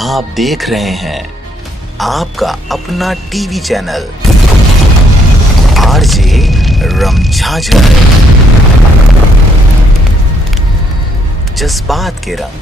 आप देख रहे हैं आपका अपना टीवी चैनल आरजे रमझाझर। जज्बात के रंग,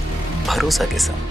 भरोसा के संग।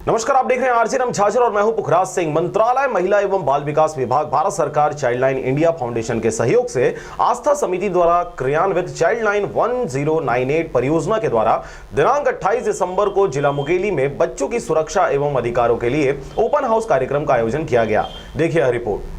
नमस्कार, आप देख रहे हैं आरजे रमझाझर और मैं हूं पुखराज सिंह। मंत्रालय महिला एवं बाल विकास विभाग, भारत सरकार, चाइल्ड लाइन इंडिया फाउंडेशन के सहयोग से आस्था समिति द्वारा क्रियान्वित चाइल्ड लाइन 1098 परियोजना के द्वारा दिनांक 28 दिसंबर को जिला मुंगेली में बच्चों की सुरक्षा एवं अधिकारों के लिए ओपन हाउस कार्यक्रम का आयोजन किया गया। देखिए यह रिपोर्ट।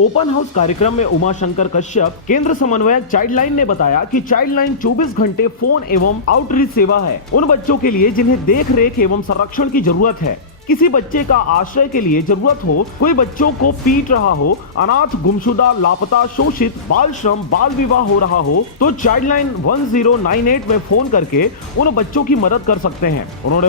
ओपन हाउस कार्यक्रम में उमाशंकर कश्यप, केंद्र समन्वयक चाइल्ड लाइन, ने बताया कि चाइल्ड लाइन 24 घंटे फोन एवं आउटरीच सेवा है उन बच्चों के लिए जिन्हें देख रेख एवं संरक्षण की जरूरत है। किसी बच्चे का आश्रय के लिए जरूरत हो, कोई बच्चों को पीट रहा हो, अनाथ, गुमशुदा, लापता, शोषित, बाल श्रम, बाल विवाह हो रहा हो, तो चाइल्ड लाइन 1098 में फोन करके उन बच्चों की मदद कर सकते हैं। उन्होंने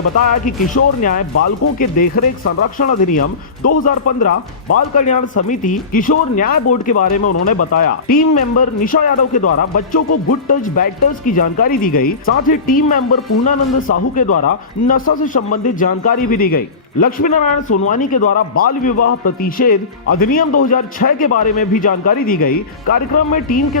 बताया कि किशोर न्याय बालकों के देखरेख संरक्षण अधिनियम 2015, बाल कल्याण समिति, किशोर न्याय बोर्ड के बारे में उन्होंने बताया। टीम मेंबर निशा यादव के द्वारा बच्चों को गुड टच, बैड टच की जानकारी दी गई। साथ ही टीम मेंबर पूर्णानंद साहू के द्वारा नशा से संबंधित जानकारी भी दी गई। लक्ष्मी नारायण सोनवानी के द्वारा बाल विवाह प्रतिषेध अधिनियम 2006 के बारे में भी जानकारी दी गई। कार्यक्रम में टीम के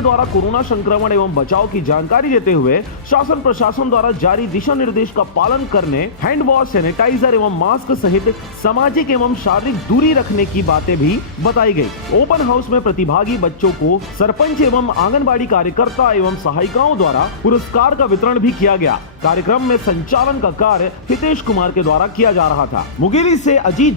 द्वारा कोरोना संक्रमण एवं बचाव की जानकारी देते हुए शासन प्रशासन द्वारा जारी दिशा निर्देश का पालन करने, हैंड वॉश, सैनिटाइजर एवं मास्क सहित सामाजिक एवं शारीरिक दूरी रखने की बातें भी बताई गई। ओपन हाउस में प्रतिभागी बच्चों को सरपंच एवं आंगनबाड़ी कार्यकर्ता एवं सहायिकाओं द्वारा पुरस्कार का वितरण भी किया गया। कार्यक्रम में संचालन का कार्य हितेश कुमार के द्वारा किया जा रहा था। मुंगेली से अजीत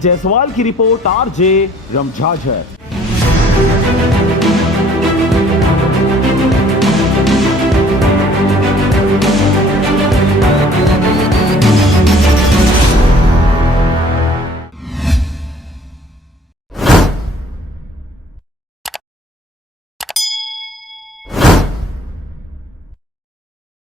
जायसवाल की रिपोर्ट, आरजे रमझाझर।